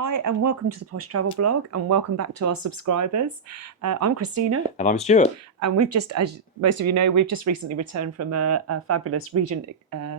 Hi and welcome to the Posh Travel Blog and welcome back to our subscribers. I'm Christina. And I'm Stuart. And we've just, as most of you know, we've just recently returned from a fabulous Regent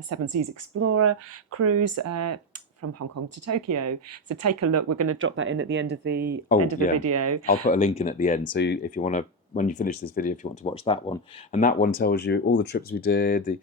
Seven Seas Explorer cruise from Hong Kong to Tokyo. So take a look. We're going to drop that in at the end of the video. I'll put a link in at the end. So if you want to, when you finish this video, if you want to watch that one, and that one tells you all the trips we did,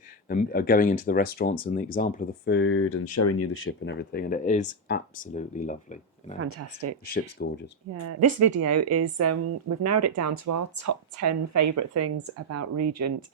going into the restaurants and the example of the food and showing you the ship and everything. And it is absolutely lovely. You know, fantastic. The ship's gorgeous. Yeah, this video is, we've narrowed it down to our top 10 favourite things about Regent.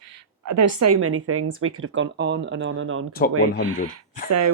There's so many things, we could have gone on and on and on. Top 100. So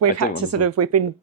we've had to we've been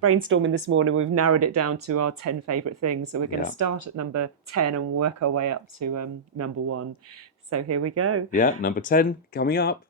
brainstorming this morning, we've narrowed it down to our 10 favourite things. So we're going to start at number 10 and work our way up to number 1. So here we go. Yeah, number 10 coming up.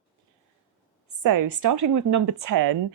So starting with number 10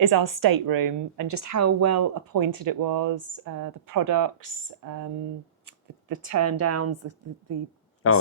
is our stateroom and just how well appointed it was, the products, the turn downs, the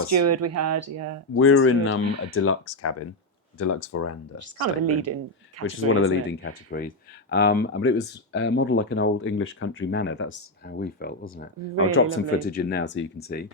steward we had. Yeah, we're in a deluxe cabin, deluxe veranda. It's kind of a leading category, which is one of the leading categories. But it was modelled like an old English country manor. That's how we felt, wasn't it? Really I'll drop lovely. some footage in now so you can see.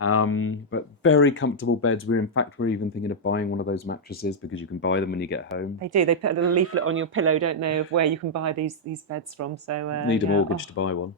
But very comfortable beds. We're even thinking of buying one of those mattresses because you can buy them when you get home. They do. They put a little leaflet on your pillow, don't they, of where you can buy these beds from. So need a mortgage to buy one.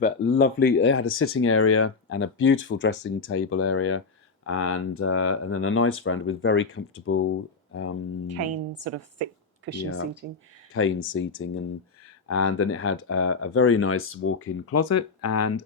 But lovely. They had a sitting area and a beautiful dressing table area, and then a nice veranda with very comfortable cane, sort of thick cushion seating. Cane seating, and then it had a very nice walk-in closet, and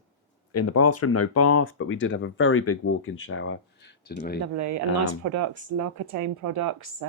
in the bathroom, no bath, but we did have a very big walk-in shower, didn't we? Lovely, and nice products, L'Occitane products.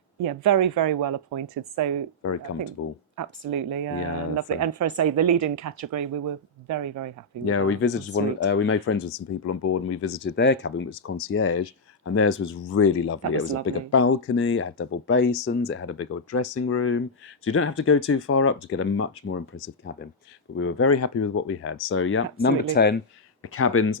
Yeah, very, very well appointed. So very comfortable. Absolutely, lovely. So. And for the lead-in category, we were very, very happy with. Yeah, we visited one. We made friends with some people on board, and we visited their cabin, which was concierge, and theirs was really lovely. It was lovely. A bigger balcony. It had double basins. It had a bigger dressing room, so you don't have to go too far up to get a much more impressive cabin. But we were very happy with what we had. So yeah, absolutely. Number 10. The cabins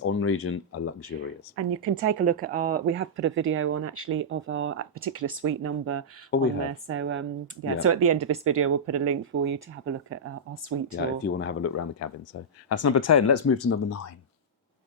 on Regent are luxurious. And you can take a look at we have put a video on actually of our particular suite number on there. So so at the end of this video, we'll put a link for you to have a look at our suite tour. Yeah, if you want to have a look around the cabin. So that's number 10. Let's move to number 9.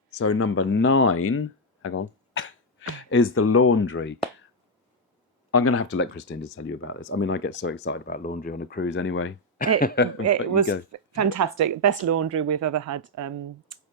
So number 9, hang on, is the laundry. I'm going to have to let Christine tell you about this. I mean, I get so excited about laundry on a cruise anyway. It was fantastic. Best laundry we've ever had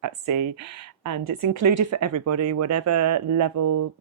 at sea, and it's included for everybody, whatever level.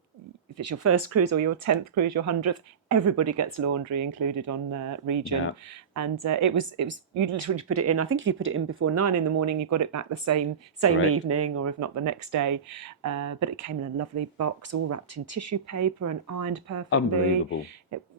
If it's your first cruise or your 10th cruise, your 100th, everybody gets laundry included on Regent. And it was you literally put it in. I think if you put it in before 9 in the morning, you got it back the same evening, or if not the next day. But it came in a lovely box, all wrapped in tissue paper and ironed perfectly. Unbelievable.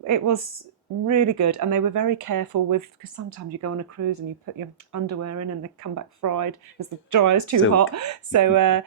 It was really good, and they were very careful because sometimes you go on a cruise and you put your underwear in and they come back fried because the dryer's too hot. So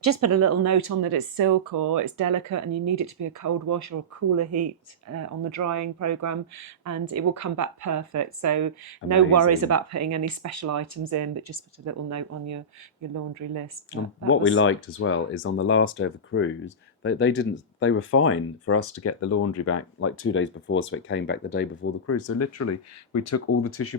just put a little note on that it's silk or it's delicate and you need it to be a cold wash or a cooler heat on the drying program, and it will come back perfect. So no worries about putting any special items in, but just put a little note on your laundry list. What we liked as well is on the last day of the cruise, they were fine for us to get the laundry back like 2 days before, so it came back the day before the cruise. So literally we took all the tissue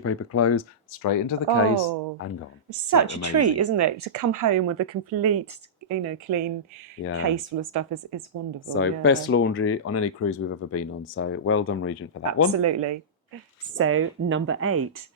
paper clothes straight into the case and gone. It's such a treat, isn't it, to come home with a complete clean case full of stuff is wonderful. So best laundry on any cruise we've ever been on. So well done, Regent, for that one. Absolutely. So number 8.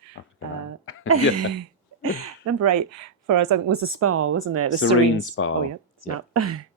Number 8 for us, I think, was the spa, wasn't it? The Serene Spa. Oh, yeah.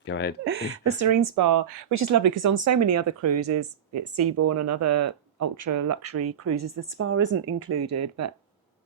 Go ahead. The Serene Spa, which is lovely because on so many other cruises, it's Seabourn and other ultra luxury cruises, the spa isn't included, but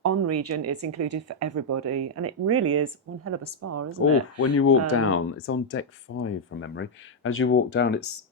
on Regent, it's included for everybody, and it really is one hell of a spa, isn't it? When you walk down, it's on deck 5 from memory. As you walk down, it's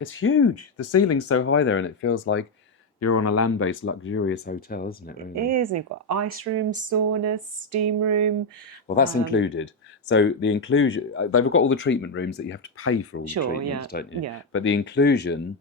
huge. The ceiling's so high there, and it feels like you're on a land-based luxurious hotel, isn't it? Really? It is, and you've got ice room, sauna, steam room. Well, that's included. So the inclusion, they've got all the treatment rooms that you have to pay for all the treatments, don't you? Yeah. But the inclusion,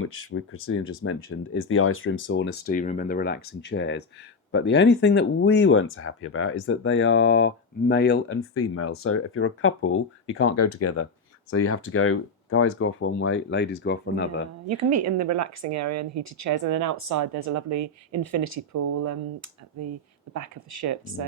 which Christina just mentioned, is the ice room, sauna, steam room, and the relaxing chairs. But the only thing that we weren't so happy about is that they are male and female. So if you're a couple, you can't go together. So you have to go Guys go off one way, ladies go off another. Yeah. You can meet in the relaxing area and heated chairs, and then outside there's a lovely infinity pool at the back of the ship, so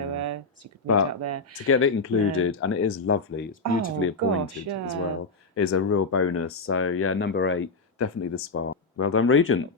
you could meet out there. To get it included, and it is lovely, it's beautifully appointed as well, is a real bonus. So yeah, number 8, definitely the spa. Well done, Regent.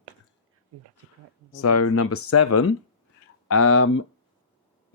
So number 7, one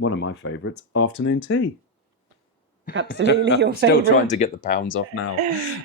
of my favourites, afternoon tea. Absolutely your favourite. Still trying to get the pounds off now.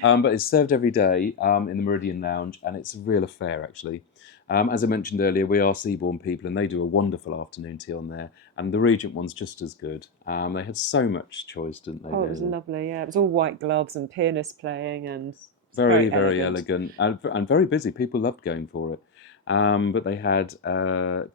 But it's served every day in the Meridian Lounge, and it's a real affair, actually. As I mentioned earlier, we are Seabourn people, and they do a wonderful afternoon tea on there. And the Regent one's just as good. They had so much choice, didn't they? Oh, it was lovely, yeah. It was all white gloves and pianists playing, and very, very elegant and very busy. People loved going for it. But they had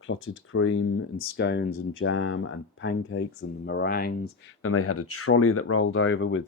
clotted cream and scones and jam and pancakes and meringues. Then they had a trolley that rolled over with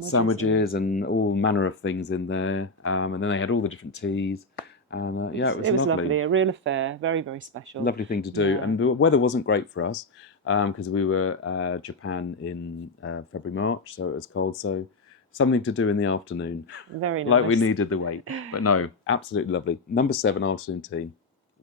sandwiches and all manner of things in there. And then they had all the different teas. And it was lovely. A real affair, very, very special. Lovely thing to do. Yeah. And the weather wasn't great for us because we were Japan in February, March, so it was cold. So something to do in the afternoon. Very nice. Like we needed the weight. But no, absolutely lovely. Number 7, afternoon tea.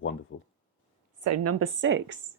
Wonderful. So number 6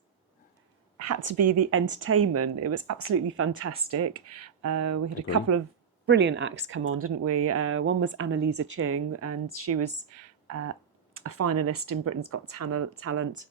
had to be the entertainment. It was absolutely fantastic. We had a couple of brilliant acts come on, didn't we? One was Annalisa Ching, and she was a finalist in Britain's Got Talent,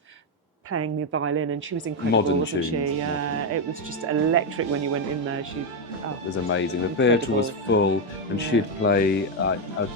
playing the violin, and she was incredible, Modern wasn't tunes, she? It was just electric when you went in there. It was amazing. The theatre was full, and she'd play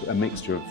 a mixture of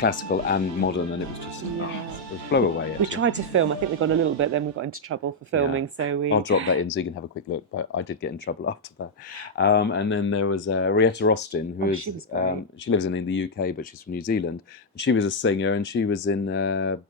classical and modern, and it was just it was blow away. Actually. We tried to film. I think we got a little bit, then we got into trouble for filming. So I'll drop that in so you can have a quick look. But I did get in trouble after that. And then there was Rietta Austin, who she lives in the UK, but she's from New Zealand. And she was a singer, and she was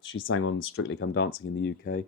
she sang on Strictly Come Dancing in the UK,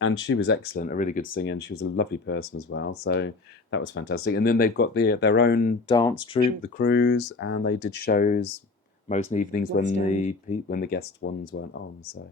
and she was excellent, a really good singer, and she was a lovely person as well. So that was fantastic. And then they've got their own dance troupe, the Crews, and they did shows most evenings when the guest ones weren't on. So,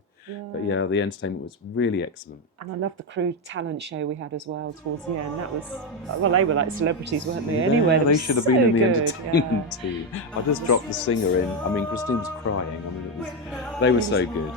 but yeah, the entertainment was really excellent. And I loved the Crew talent show we had as well towards the end. That was they were like celebrities, weren't they? Anyway, they should have been in the entertainment team. I just dropped the singer in. I mean, Christine was crying. I mean, they were so good.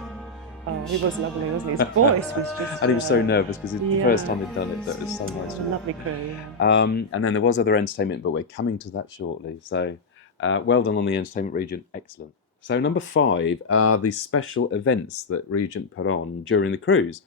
Oh, he was lovely, wasn't he? His voice was just... And he was so nervous because it's the first time he'd done it, so it was so nice. Lovely Crew, and then there was other entertainment, but we're coming to that shortly. So well done on the entertainment, Regent. Excellent. So number 5 are the special events that Regent put on during the cruise.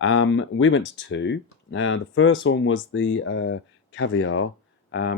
We went to 2. The first one was the Caviar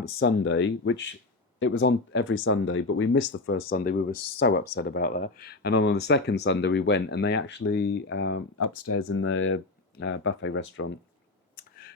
Sunday, which... It was on every Sunday, but we missed the first Sunday. We were so upset about that. And on the second Sunday we went, and they actually, upstairs in the buffet restaurant,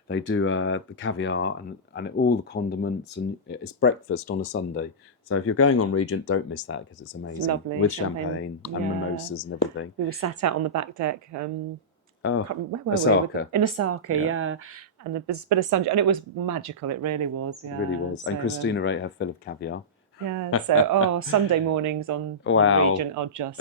they do the caviar and all the condiments, and it's breakfast on a Sunday. So if you're going on Regent, don't miss that because it's amazing. It's lovely. With champagne and mimosas and everything. We were sat out on the back deck. Where were Osaka. We? In Osaka, yeah. And there was a bit of sunshine, and it was magical. It really was. Yeah. It really was. So, and Christina ate her fill of caviar. Yeah. So, Sunday mornings on Regent are just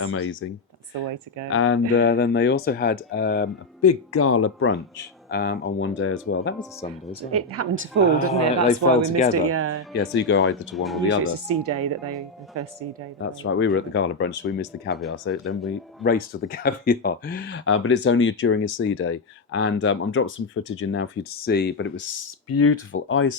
amazing. That's the way to go. And then they also had a big gala brunch on one day as well. That was a Sunday as well. It happened to fall, didn't it? That's why we missed it. Yeah. So you go either to one or the other. It's a sea day the first sea day. That's right. We were at the gala brunch, so we missed the caviar. So then we raced to the caviar, but it's only during a sea day. And I'm dropping some footage in now for you to see. But it was beautiful ice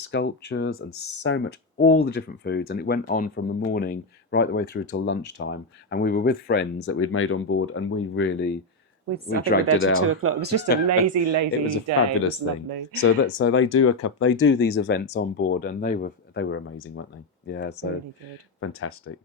sculptures and so much, all the different foods, and it went on from the morning right the way through till lunchtime. And we were with friends that we'd made on board, and we really. We dragged it out. 2 o'clock. It was just a lazy day. It was a fabulous thing. Lovely. So they do these events on board, and they were amazing, weren't they? Yeah, so really good. Fantastic.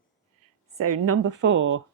So number 4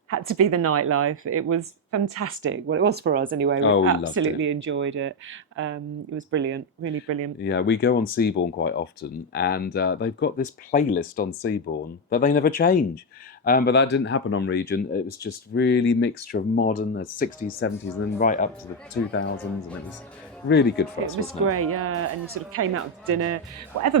had to be the nightlife. It was fantastic. Well, it was for us anyway. We absolutely enjoyed it. It was brilliant, really brilliant. Yeah, we go on Seabourn quite often, and they've got this playlist on Seabourn that they never change. But that didn't happen on Regent. It was just really mixture of modern, the 60s, 70s, and then right up to the 2000s, and it was really good for us, wasn't it? It was great, yeah. And you sort of came out of dinner, whatever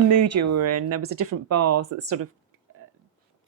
mood you were in, there was a different bar that sort of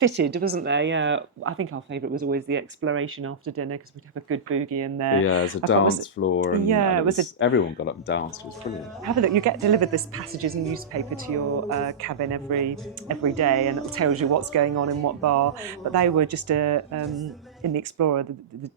fitted, wasn't they? Yeah, I think our favourite was always the exploration after dinner because we'd have a good boogie in there. Yeah, there's a dance floor, and, yeah, and it was everyone got up and danced. It was brilliant. Have a look. You get delivered this passages and newspaper to your cabin every day, and it tells you what's going on in what bar. But they were just in the Explorer,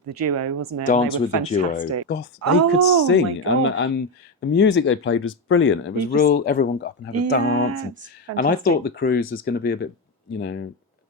the duo, wasn't it? Dance they were with fantastic. the duo. Goth, they could sing, and the music they played was brilliant. It was real. Everyone got up and had a dance, and I thought the cruise was going to be a bit,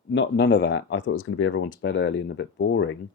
none of that. I thought it was going to be everyone to bed early and a bit boring.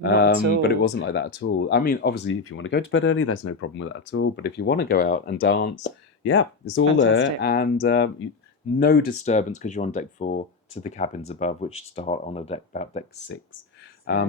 Not at all. But it wasn't like that at all. I mean, obviously, if you want to go to bed early, there's no problem with that at all. But if you want to go out and dance, yeah, it's all there. And no disturbance because you're on deck 4 to the cabins above, which start on about deck 6.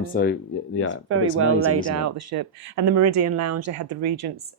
So, yeah. It's very well laid out, the ship. And the Meridian Lounge, they had the Regent's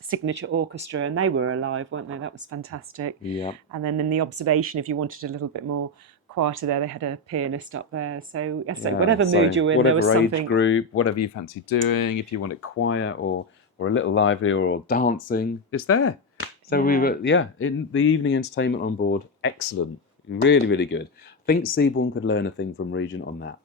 signature orchestra, and they were alive, weren't they? That was fantastic. Yeah. And then in the observation, if you wanted a little bit more quieter there, they had a pianist up there. So, whatever mood you're in, there was something. Whatever age group, whatever you fancy doing, if you want it quiet or a little livelier or dancing, it's there. So we were, in the evening entertainment on board, excellent. Really, really good. I think Seabourn could learn a thing from Regent on that.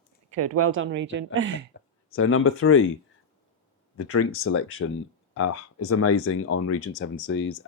Could. Well done, Regent. So number 3, the drink selection is amazing on Regent Seven Seas.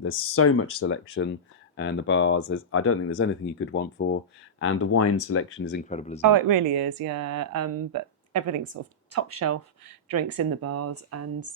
There's so much selection. And the bars, I don't think there's anything you could want for. And the wine selection is incredible, isn't it? Oh, it really is, yeah. But everything's sort of top shelf drinks in the bars and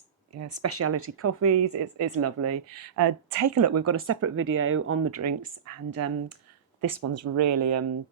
specialty coffees. It's lovely. Take a look. We've got a separate video on the drinks, and this one's really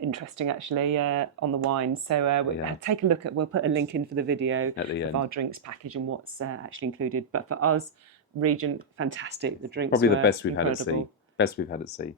interesting, actually, on the wine. So take a look at. We'll put a link in for the video at the end of our drinks package and what's actually included. But for us, Regent, fantastic. The drinks probably were the best we've incredible. had at sea. Best we've had at sea.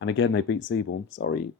And again, they beat Seabourn. Sorry.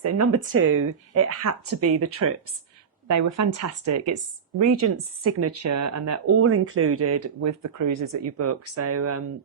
So number 2, it had to be the trips. They were fantastic. It's Regent's signature, and they're all included with the cruises that you book. So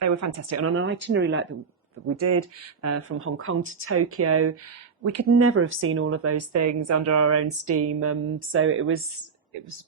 they were fantastic. And on an itinerary like that we did from Hong Kong to Tokyo, we could never have seen all of those things under our own steam. So it was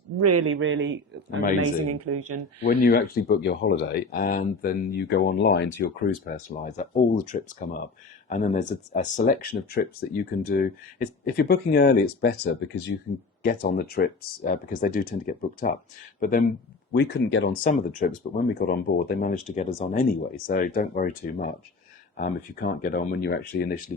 really, really an amazing inclusion. When you actually book your holiday and then you go online to your cruise personalizer, all the trips come up. And then there's a selection of trips that you can do. If you're booking early, it's better because you can get on the trips because they do tend to get booked up. But then we couldn't get on some of the trips, but when we got on board, they managed to get us on anyway. So don't worry too much if you can't get on when you actually initially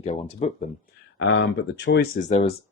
go on to book them. But the choices, there was...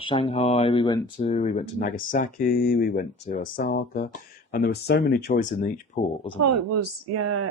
Shanghai we went to Nagasaki, we went to Osaka, and there were so many choices in each port, wasn't there? Oh, it was,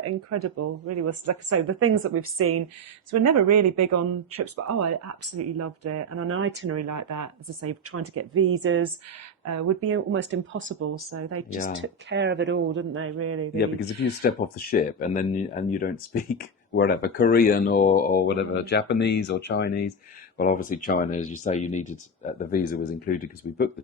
incredible, really was. Like I say, the things that we've seen, so we're never really big on trips, but I absolutely loved it. And on an itinerary like that, as I say, trying to get visas would be almost impossible, so they just took care of it all, didn't they, really? Yeah, because if you step off the ship and then you don't speak whatever, Korean or whatever, Japanese or Chinese. Well, obviously China, as you say, you needed, the visa was included because we booked the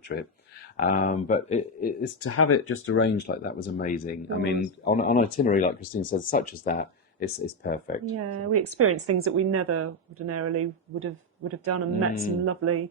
trip. But it's to have it just arranged like that was amazing. I mean, on itinerary, like Christine said, such as that, it's perfect. Yeah, we experienced things that we never ordinarily would have done, and met some lovely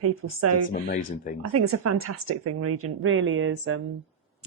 people. So did some amazing things. I think it's a fantastic thing, Regent. Really is.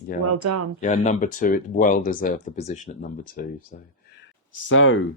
Well done. Yeah, number 2, it well deserved the position at number 2. So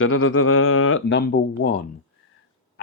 number 1.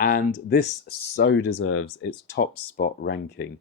And this so deserves its top spot ranking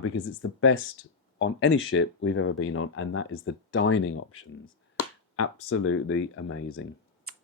because it's the best on any ship we've ever been on, and that is the dining options. Absolutely amazing.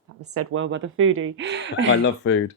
That was said well by the foodie. I love food.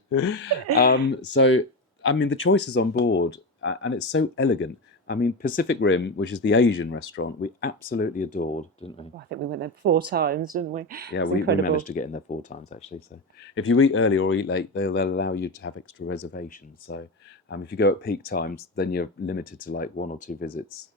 So, I mean, the choices on board, and it's so elegant. I mean, Pacific Rim, which is the Asian restaurant, we absolutely adored, didn't we? Well, I think we went there 4 times, didn't we? Yeah, we managed to get in there 4 times, actually. So if you eat early or eat late, they'll allow you to have extra reservations. So if you go at peak times, then you're limited to like 1 or 2 visits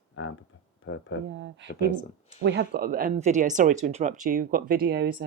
per person. We have got videos, sorry to interrupt you, we've got videos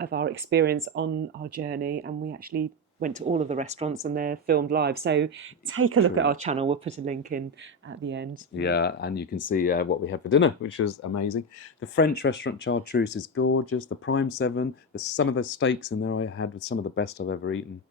of our experience on our journey, and we actually went to all of the restaurants and they're filmed live. So take a look at our channel. We'll put a link in at the end. Yeah, and you can see what we had for dinner, which was amazing. The French restaurant Chartreuse is gorgeous. The Prime 7, there's some of the steaks in there I had with some of the best I've ever eaten.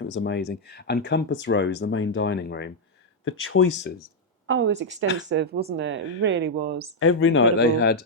It was amazing. And Compass Rose, the main dining room, the choices. Oh, it was extensive, wasn't it? It really was. Every night they had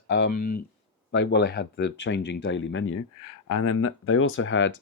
they had the changing daily menu, and then they also had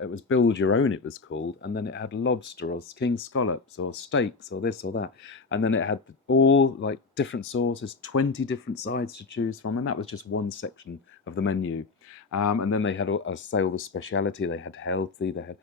it was build your own, it was called, and then it had lobster or king scallops or steaks or this or that, and then it had all like different sauces, 20 different sides to choose from, and that was just one section of the menu. And then they had a sale of speciality. They had healthy, they had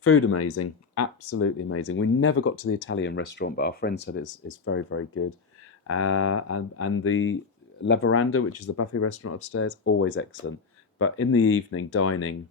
food amazing, absolutely amazing. We never got to the Italian restaurant, but our friend said it's very, very good. And the La Veranda, which is the buffet restaurant upstairs, always excellent. But in the evening, dining,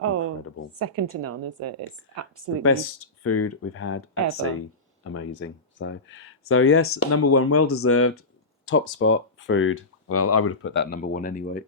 incredible. Second to none, is it? It's absolutely the best food we've had at ever. sea. Amazing. So yes, number one, well deserved. Top spot, food. Well, I would have put that number one anyway.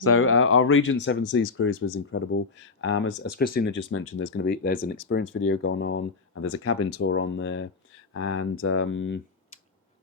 So our Regent Seven Seas cruise was incredible. As Christina just mentioned, there's an experience video going on, and there's a cabin tour on there, and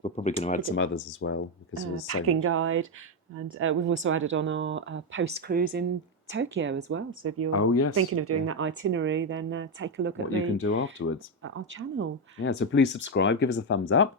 we're probably going to add some others as well because it was packing guide, and we've also added on our post cruise in Tokyo as well. So if you're thinking of doing that itinerary, then take a look at what you can do afterwards at our channel. Yeah, so please subscribe, give us a thumbs up,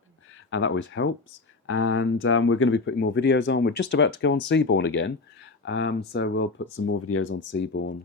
and that always helps. And we're going to be putting more videos on. We're just about to go on Seabourn again, so we'll put some more videos on Seabourn.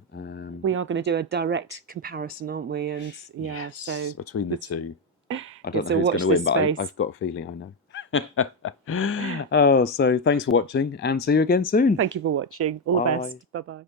We are going to do a direct comparison, aren't we? And yes, so between the two, I don't know who's going to win, but I've got a feeling I know. Oh, so thanks for watching, and see you again soon. Thank you for watching. All the best. Bye bye.